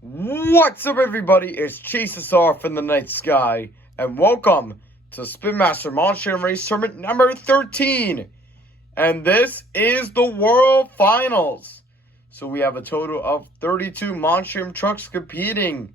What's up, everybody? It's Chase from the night sky, and welcome to Spin Master Monster Race Tournament number 13. And this is the World Finals. So we have a total of 32 Monster trucks competing,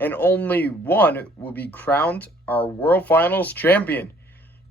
and only one will be crowned our World Finals champion.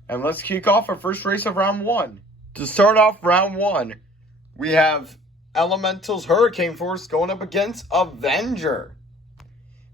And let's kick off our first race of round 1. To start off round 1, we have Elemental's Hurricane Force going up against Avenger.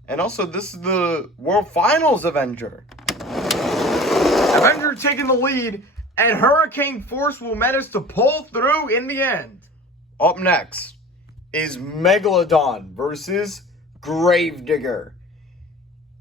And also, this is the World Finals Avenger. Avenger taking the lead, and Hurricane Force will manage to pull through in the end. Up next is Megalodon versus Gravedigger.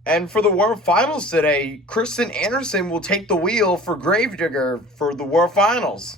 And for the World Finals today, Kristen Anderson will take the wheel for Gravedigger for the World Finals.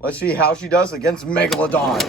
Let's see how she does against Megalodon.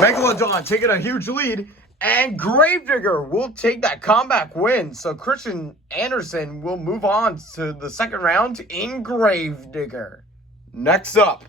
Megalodon taking a huge lead, and Gravedigger will take that comeback win. So Kristen Anderson will move on to the second round in Gravedigger. Next up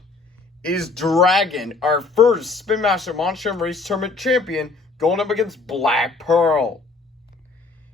is Dragon, our first Spin Master Monster Race Tournament champion, going up against Black Pearl.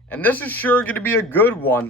And this is sure going to be a good one.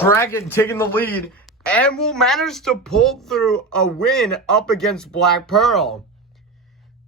Dragon taking the lead, and will manage to pull through a win up against Black Pearl.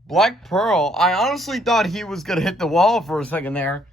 Black Pearl, I honestly thought he was going to hit the wall for a second there.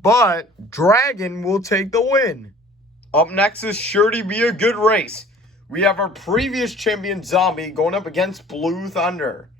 But Dragon will take the win. Up next is sure to be a good race. We have our previous champion Zombie going up against Blue Thunder.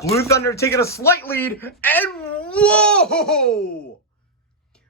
Blue Thunder taking a slight lead, and whoa!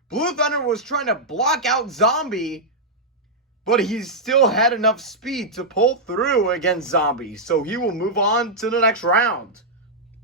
Blue Thunder was trying to block out Zombie, but he still had enough speed to pull through against Zombie, so he will move on to the next round.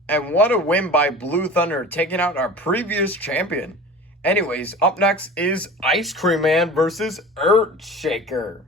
And what a win by Blue Thunder, taking out our previous champion. Anyways, up next is Ice Cream Man versus Earthshaker.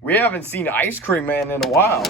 We haven't seen Ice Cream Man in a while.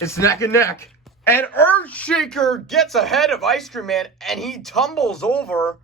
It's neck and neck. And Earthshaker gets ahead of Ice Cream Man, and he tumbles over.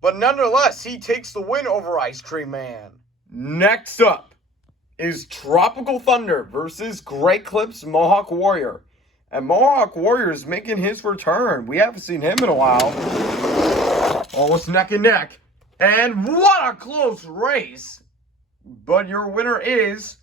But nonetheless, he takes the win over Ice Cream Man. Next up is Tropical Thunder versus Great Clips Mohawk Warrior. And Mohawk Warrior is making his return. We haven't seen him in a while. Oh, it's neck and neck. And what a close race. But your winner is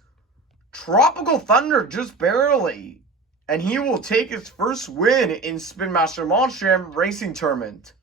Tropical Thunder, just barely. And he will take his first win in Spin Master Monster Racing Tournament.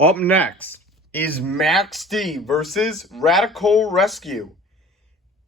Up next is Max D versus Radical Rescue.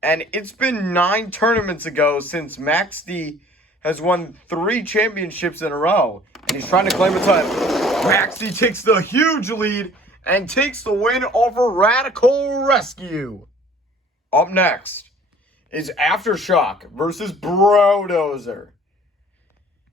And it's been 9 tournaments ago since Max D has won 3 championships in a row. And he's trying to claim a title. Max D takes the huge lead and takes the win over Radical Rescue. Up next is Aftershock versus Brodozer.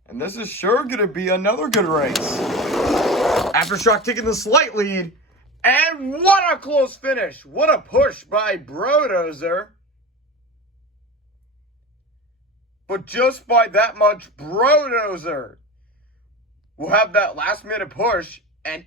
And this is sure going to be another good race. Aftershock taking the slight lead. And what a close finish. What a push by Brodozer. But just by that much, Brodozer will have that last minute push. And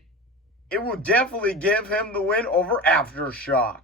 it will definitely give him the win over Aftershock.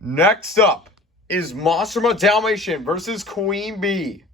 Next up is Monster Dalmatian versus Queen Bee.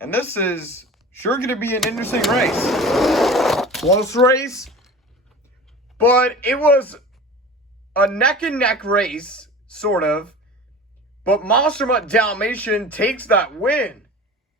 And this is sure going to be an interesting race. Close race. But it was a neck and neck race, sort of. But Monster Mutt Dalmatian takes that win.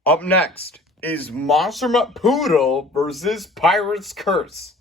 Up next is Monster Mutt Poodle versus Pirate's Curse.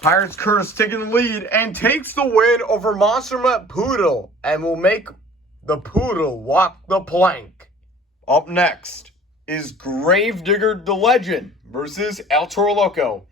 Pirate's Curse taking the lead and takes the win over Monster Mutt Poodle. And will make the Poodle walk the plank. Up next is Gravedigger the Legend versus El Toro Loco.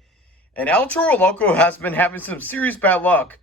And El Toro Loco has been having some serious bad luck.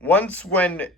Once when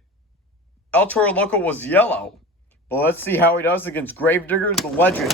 El Toro Loco was yellow. But let's see how he does against Gravedigger the Legend.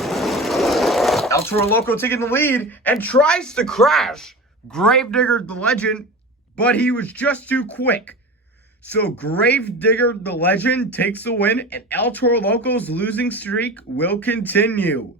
El Toro Loco taking the lead and tries to crash Gravedigger the Legend, but he was just too quick. So Gravedigger the Legend takes the win, and El Toro Loco's losing streak will continue.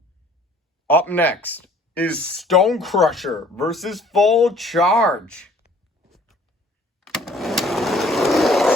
Up next is Stone Crusher versus Full Charge.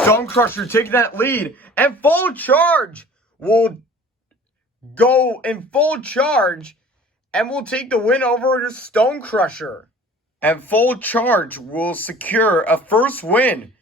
Stone Crusher taking that lead, and Full Charge will go in full charge and will take the win over the Stone Crusher. And Full Charge will secure a first win.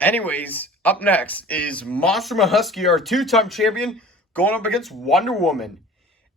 Anyways, up next is Monster Husky, our two-time champion, going up against Wonder Woman.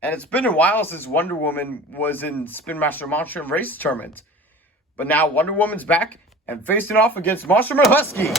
And it's been a while since Wonder Woman was in Spin Master Monster Race Tournament. But now Wonder Woman's back and facing off against Monster Husky.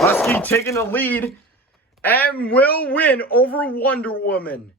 Husky taking the lead and will win over Wonder Woman.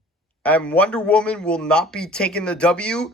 And Wonder Woman will not be taking the W.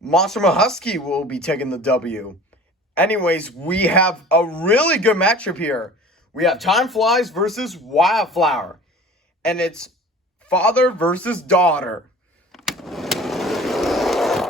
Monster Husky will be taking the W. Anyways, we have a really good matchup here. We have Time Flies versus Wildflower. And it's father versus daughter.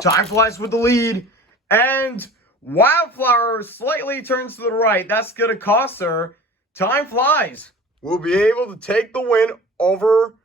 Time Flies with the lead. And Wildflower slightly turns to the right. That's going to cost her. Time Flies will be able to take the win over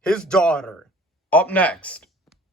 his daughter. Up next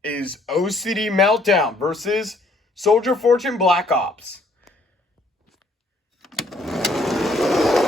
is OCD Meltdown versus Soldier Fortune Black Ops.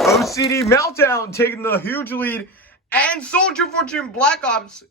OCD Meltdown taking the huge lead, and Soldier Fortune Black Ops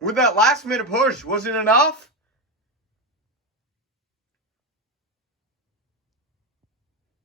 with that last minute push wasn't enough.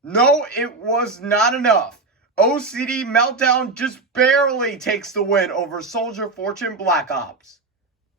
No, it was not enough. OCD Meltdown just barely takes the win over Soldier Fortune Black Ops.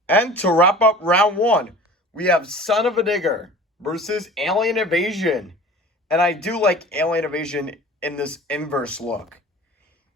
And to wrap up round one, we have Son of a Digger versus Alien Invasion. And I do like Alien Invasion in this inverse look.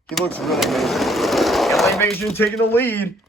He looks really good. Alien Invasion taking the lead.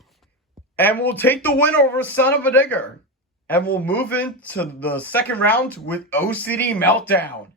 And we'll take the win over Son of a Digger. And we'll move into the second round with OCD Meltdown.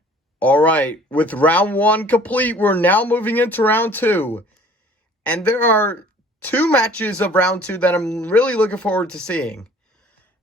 Alright, with round one complete, we're now moving into round two. And there are two matches of round two that I'm really looking forward to seeing.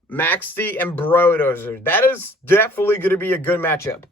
Max D and Brodozer. That is definitely going to be a good matchup.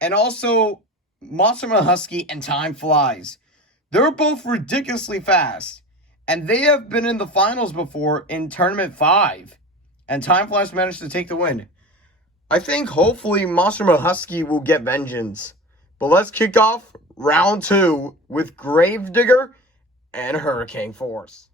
And also, Monster Husky and Time Flies. They're both ridiculously fast. And they have been in the finals before in Tournament 5. And Time Flies managed to take the win. I think hopefully Monster Husky will get vengeance. But let's kick off round two with Gravedigger and Hurricane Force.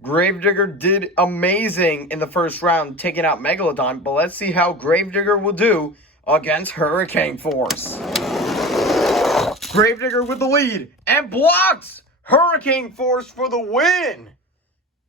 Gravedigger did amazing in the first round, taking out Megalodon, but let's see how Gravedigger will do against Hurricane Force. Gravedigger with the lead and blocks Hurricane Force for the win.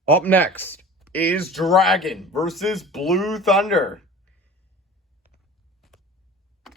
Up next is Dragon versus Blue Thunder.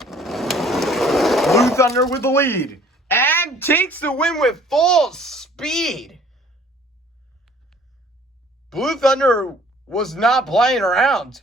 Blue Thunder with the lead and takes the win with full speed. Blue Thunder was not playing around.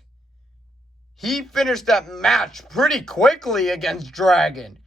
He finished that match pretty quickly against Dragon.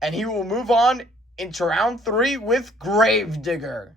And he will move on into round three with Gravedigger.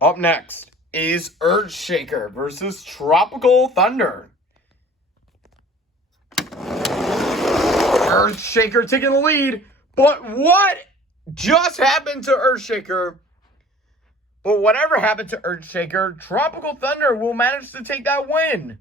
Up next is Earthshaker versus Tropical Thunder. Earthshaker taking the lead. But what just happened to Earthshaker? But whatever happened to Earthshaker, Tropical Thunder will manage to take that win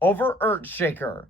over Earthshaker.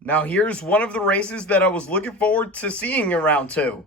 Now here's one of the races that I was looking forward to seeing in round two.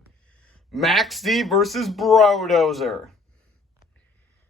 Max D versus Brodozer.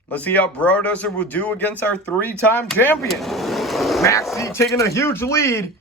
Let's see how Brodozer will do against our three-time champion. Max D taking a huge lead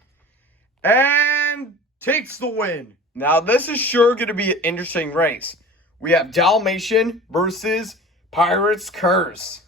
and takes the win. Now this is sure going to be an interesting race. We have Dalmatian versus Pirate's Curse.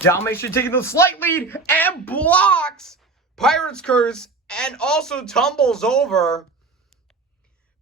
Dalmatian taking the slight lead and blocks Pirate's Curse and also tumbles over,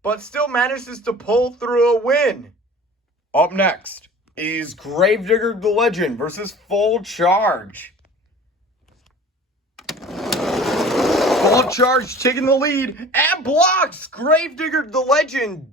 but still manages to pull through a win. Up next is Gravedigger the Legend versus Full Charge. Full Charge taking the lead and blocks Gravedigger the Legend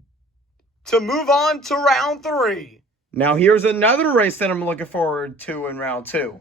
to move on to round three. Now here's another race that I'm looking forward to in round two.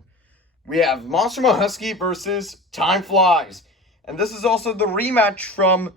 We have Monster Husky versus Time Flies. And this is also the rematch from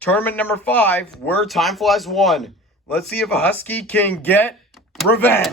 tournament number 5 where Time Flies won. Let's see if a Husky can get revenge.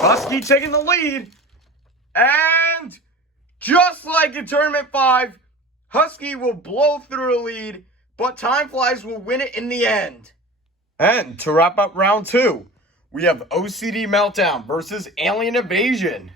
Husky taking the lead. And just like in tournament 5, Husky will blow through a lead, but Time Flies will win it in the end. And to wrap up round 2, we have OCD Meltdown versus Alien Invasion.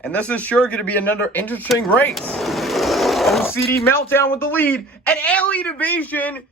And this is sure going to be another interesting race. OCD Meltdown with the lead, and Alien Invasion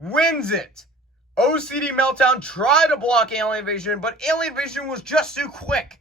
wins it. OCD Meltdown tried to block Alien Invasion, but Alien Invasion was just too quick.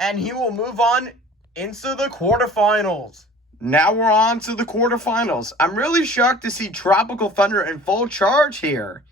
And he will move on into the quarterfinals. Now we're on to the quarterfinals. I'm really shocked to see Tropical Thunder in full charge here.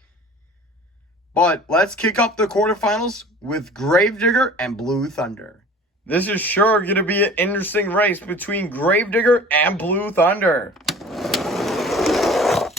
But let's kick off the quarterfinals with Gravedigger and Blue Thunder. This is sure going to be an interesting race between Gravedigger and Blue Thunder.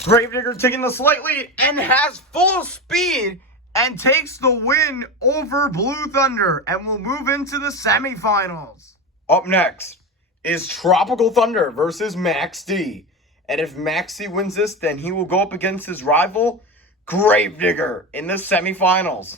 Gravedigger taking the slight lead and has full speed and takes the win over Blue Thunder and will move into the semifinals. Up next is Tropical Thunder versus Max D. And if Max D wins this, then he will go up against his rival, Gravedigger, in the semifinals.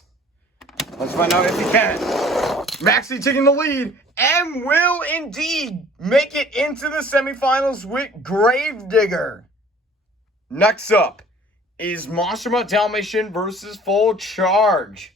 Let's find out if he can. Max D taking the lead and will indeed make it into the semifinals with Gravedigger. Next up is Monster Mutt Dalmatian versus Full Charge.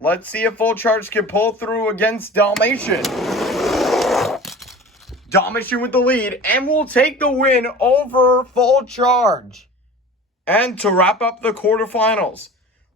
Let's see if Full Charge can pull through against Dalmatian. Dalmatian with the lead and will take the win over Full Charge. And to wrap up the quarterfinals,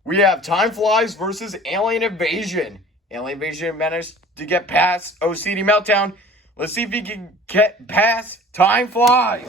we have Time Flies versus Alien Invasion. Alien Invasion managed to get past OCD Meltdown. Let's see if he can get past Time Flies.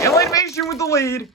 Alien Invasion with the lead,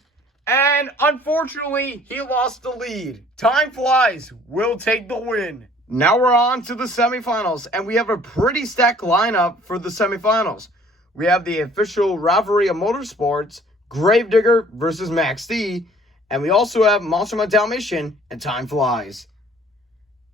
and unfortunately, he lost the lead. Time Flies will take the win. Now we're on to the semifinals, and we have a pretty stacked lineup for the semifinals. We have the official rivalry of motorsports, Gravedigger versus Max D, and we also have Monster Mutt Dalmatian and Time Flies.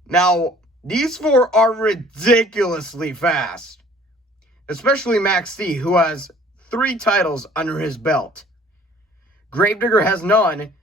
Now, these four are ridiculously fast, especially Max D, who has 3 titles under his belt. Gravedigger has none,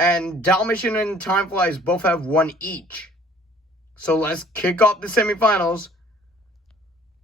and Dalmatian and Time Flies both have 1 each. So let's kick off the semifinals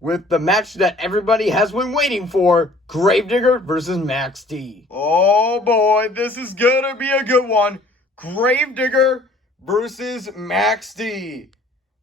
with the match that everybody has been waiting for, Gravedigger versus Max D. Oh boy, this is gonna be a good one. Gravedigger versus Max D.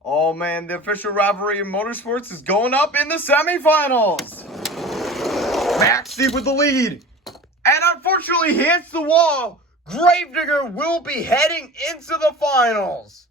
Oh man, the official rivalry of motorsports is going up in the semifinals. Max D with the lead. And unfortunately, he hits the wall. Gravedigger will be heading into the finals.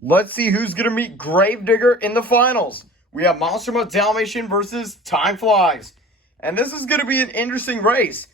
Let's see who's going to meet Gravedigger in the finals. We have Monster Mutt Dalmatian versus Time Flies. And this is going to be an interesting race.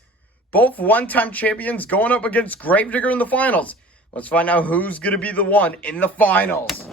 Both one-time champions going up against Gravedigger in the finals. Let's find out who's going to be the one in the finals.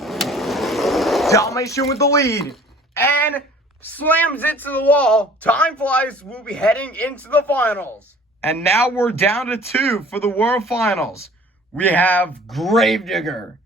Dalmatian with the lead. And slams it to the wall. Time Flies will be heading into the finals. And now we're down to 2 for the World Finals. We have Gravedigger.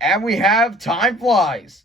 And we have Time Flies.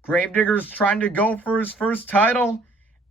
Gravedigger's trying to go for his first title.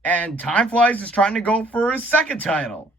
And Time Flies is trying to go for his second title.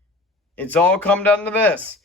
It's all come down to this.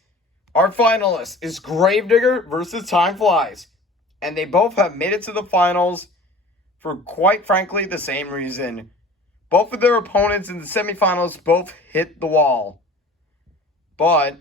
Our finalist is Gravedigger versus Time Flies. And they both have made it to the finals for, quite frankly, the same reason. Both of their opponents in the semifinals both hit the wall. But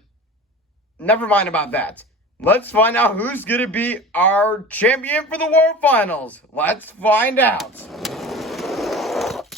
never mind about that. Let's find out who's going to be our champion for the World Finals. Let's find out.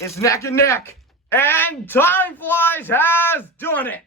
It's neck and neck. And Time Flies has done it.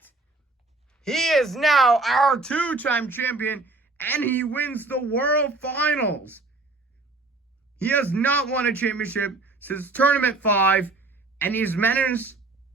He is now our 2-time champion. And he wins the World Finals. He has not won a championship since Tournament 5. And he's managed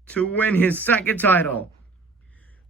to win his second title.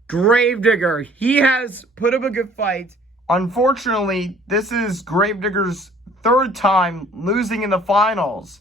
Gravedigger, he has put up a good fight. Unfortunately, this is Gravedigger's 3rd time losing in the finals.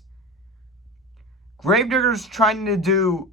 Gravedigger's trying to do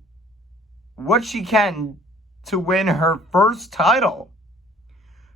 what she can to win her first title.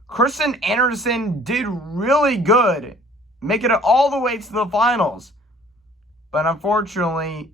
Kristen Anderson did really good, making it all the way to the finals. But unfortunately,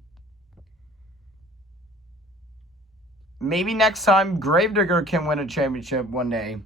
maybe next time Gravedigger can win a championship one day.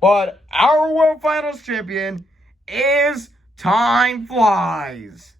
But our World Finals champion is Time Flies.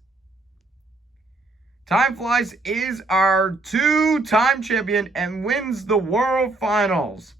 Time Flies is our 2-time champion and wins the World Finals.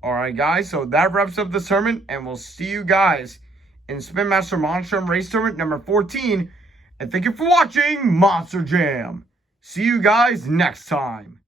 Alright guys, so that wraps up this tournament, and we'll see you guys in Spin Master Monstrum Race Tournament number 14. And thank you for watching Monster Jam. See you guys next time.